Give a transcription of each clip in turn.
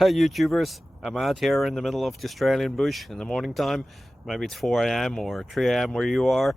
Hey YouTubers, I'm out here in the middle of the Australian bush in the morning time. Maybe it's 4 a.m. or 3 a.m. where you are.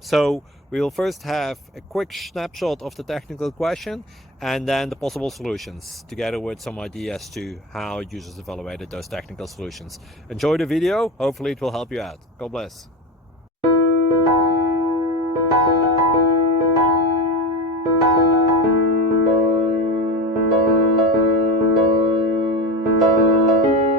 So we will first have a quick snapshot of the technical question and then the possible solutions, together with some ideas to how users evaluated those technical solutions. Enjoy the video, hopefully it will help you out. God bless.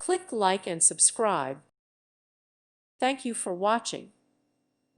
Click like and subscribe. Thank you for watching.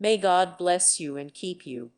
May God bless you and keep you.